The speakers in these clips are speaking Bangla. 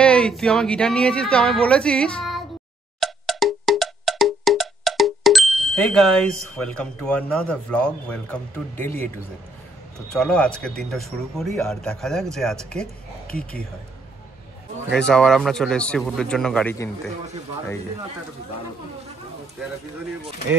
এই তুই আমার গিটার নিয়েছিস, তুই আমায় বলেছিস। Hey guys, welcome to another vlog, welcome to Daily A to Z. তো চলো আজকের দিনটা শুরু করি আর দেখা যাক যে আজকে কি কি হয়। গাইস আবার আমরা চলে এসেছি ফুডের জন্য গাড়ি কিনতে। এই যে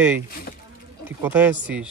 এই তুই কোথায় এসেছিস?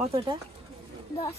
কতটা? 10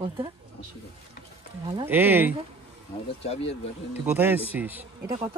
কতটা? ভালো। এই তুই কোথায় এসেছিস? এটা কত?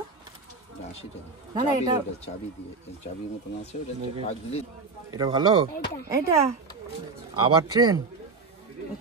80 টাকা। না না এটা চাবি দিয়ে, চাবির মতন আছে, ওটা 5 দিলে। এটা ভালো। এটা আবার ট্রেন?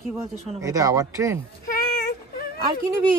কি বলছিস শোনো? এটা আবার ট্রেন? আর কি নিবি?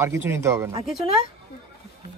আর কিছু নিতে হবে না। আর কিছু না?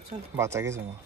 চল বাচ্চা গেছে মা।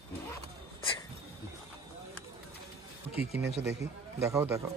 কি কিনেছো দেখি, দেখাও দেখাও।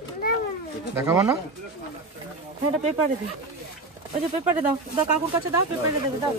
দেখাবো না? এটা পেপারে দে। ওই যে পেপারে দাও, দাও কাকুর কাছে দাও, পেপারে দেবে দাও।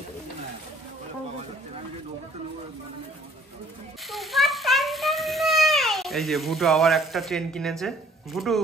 এই যে ভুটু আবার একটা ট্রেন কিনেছে। ভুটু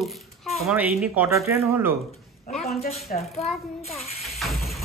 তোমার এই নিয়ে কটা ট্রেন হলো? 50টা।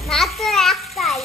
মাত্র একটাই।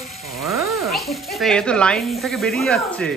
তো এ তো লাইন থেকে বেরিয়ে যাচ্ছে।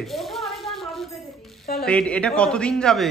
তো এটা কতদিন যাবে?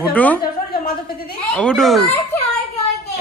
ভুটু ও ভুটু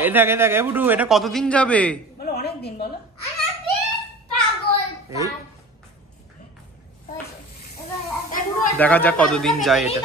এই দেখ দেখ, এ ভুটু এটা কতদিন যাবে? বলো অনেক দিন বলো। দেখা যাক কতদিন যায় এটা।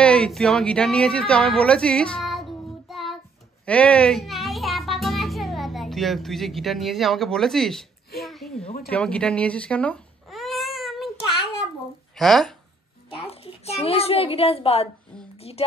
এই তুই আমার গিটার নিয়েছিস, তুই আমায় বলেছিস। এই তুই যে গিটার নিয়েছিস আমাকে বলেছিস। তুই আমার গিটার নিয়েছিস কেন? হ্যাঁ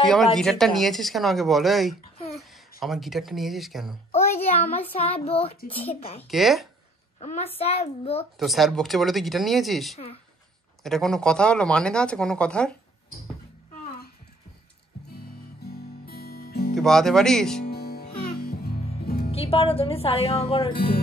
তুই আমার গিটারটা নিয়েছিস কেন আগে বল। এই আমার গিটারটা নিয়েছিস কেন? ওই যে আমার স্যার বকছে তাই। কে? আমার স্যার বকছে। তো স্যার বকছে বলে তুই গিটার নিয়েছিস? এটা কোনো কথা হলো? মানে না আছে কোনো কথার? তুই বাজাতে পারিস? কি পারো তুমি? সারেগামা করো একটু।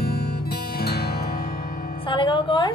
সারেগামা কর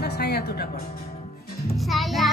না, সাই এতটা কর। সায়া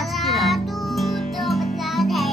তু তো বজা দে।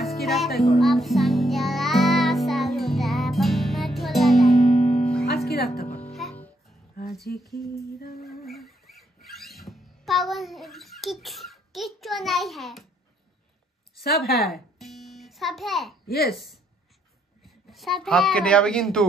আজকে রাতটাই করো। অপশন যারা সালুদা বন্না ঝোলা দে। আজকে রাতটা কর। আজ কি রাত। पावर किच्चू नहीं है। सब है। सब है। यस सब है। হাত কেটে যাবে কিন্তু।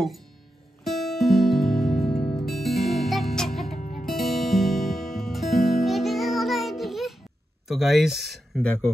তো গাইস দেখো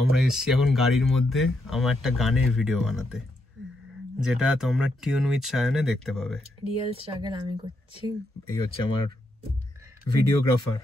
আমরা এসেছি এখন গাড়ির মধ্যে আমার একটা গানের ভিডিও বানাতে, যেটা তোমরা টিউন উইথ সায়নে দেখতে পাবে। রিয়েল স্ট্রাগল আমি করছি। এই হচ্ছে আমার ভিডিওগ্রাফার।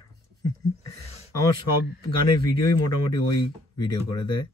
আমার সব গানের ভিডিওই মোটামুটি ওই ভিডিও করে দেয়।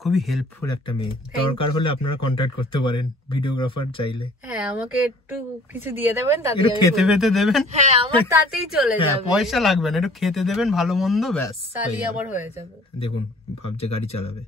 খুবই হেল্পফুল একটা মেয়ে। দরকার হলে আপনারা কন্ট্যাক্ট করতে পারেন ভিডিওগ্রাফার চাইলে। হ্যাঁ আমাকে একটু কিছু দিয়ে দেবেন, তাতে একটু খেতে পেতে দেবেন। হ্যাঁ আমার তাতেই চলে যাবে। পয়সা লাগবে না, একটু খেতে দেবেন ভালো মন্দ, ব্যাস তাহলেই আবার হয়ে যাবে। দেখুন ভাবছে গাড়ি চালাবে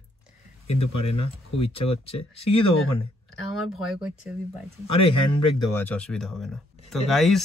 কিন্তু পারে না, খুব ইচ্ছা করছে, শিখিয়ে দেবো ওখানে। আমার ভয় করছে যদি বাইচে। আরে হ্যান্ড ব্রেক দেওয়া আছে, অসুবিধা হবে না। তো গাইস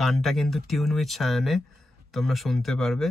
গানটা কিন্তু টিউন উইথ সায়নে তোমরা শুনতে পারবে,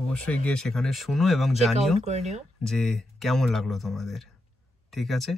অবশ্যই গিয়ে সেখানে শুনো এবং জানিও যে কেমন লাগলো তোমাদের। ঠিক আছে,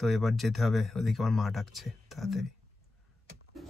তো এবার যেতে হবে, ওদিকে আমার মা ডাকছে তাড়াতাড়ি।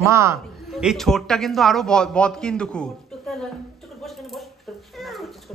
মা এই ছোটটা কিন্তু আরো বদ কিন্তু খুব।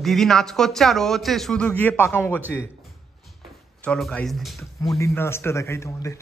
দিদি নাচ করছে আর ও হচ্ছে শুধু গিয়ে পাকামো করছে। চলো গাইস দেখতে মুন্নির নাচটা দেখাই তোমাদের।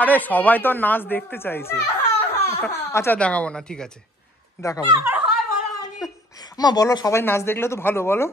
আরে সবাই তো নাচ দেখতে চাইছে। আচ্ছা দেখাবো না, ঠিক আছে দেখাবো না। মা বলো সবাই নাচ দেখলে তো ভালো, বলো।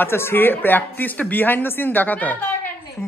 আচ্ছা সে প্র্যাকটিসটা বিহাইন্ড দ্য সিন দেখাতে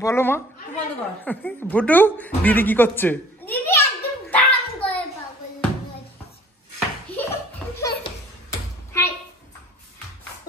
বলো মা। ভুটু দিদি কি করছে? দিদি একদম দাম করে পাগল হাই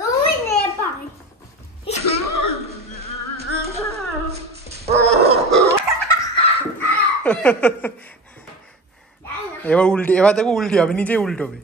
ওই নে পাই এবার উল্টি, এবার দেখো উল্টি হবে, নিজেই উল্টোবে।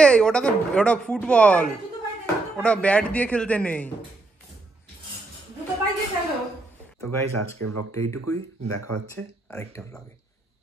এই ওটা তো, ওটা ফুটবল, ওটা ব্যাট দিয়ে খেলতে নেই। তো গাইস আজকের ব্লগটা এইটুকুই, দেখা হচ্ছে আরেকটা ব্লগে,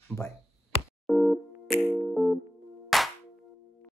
বাই।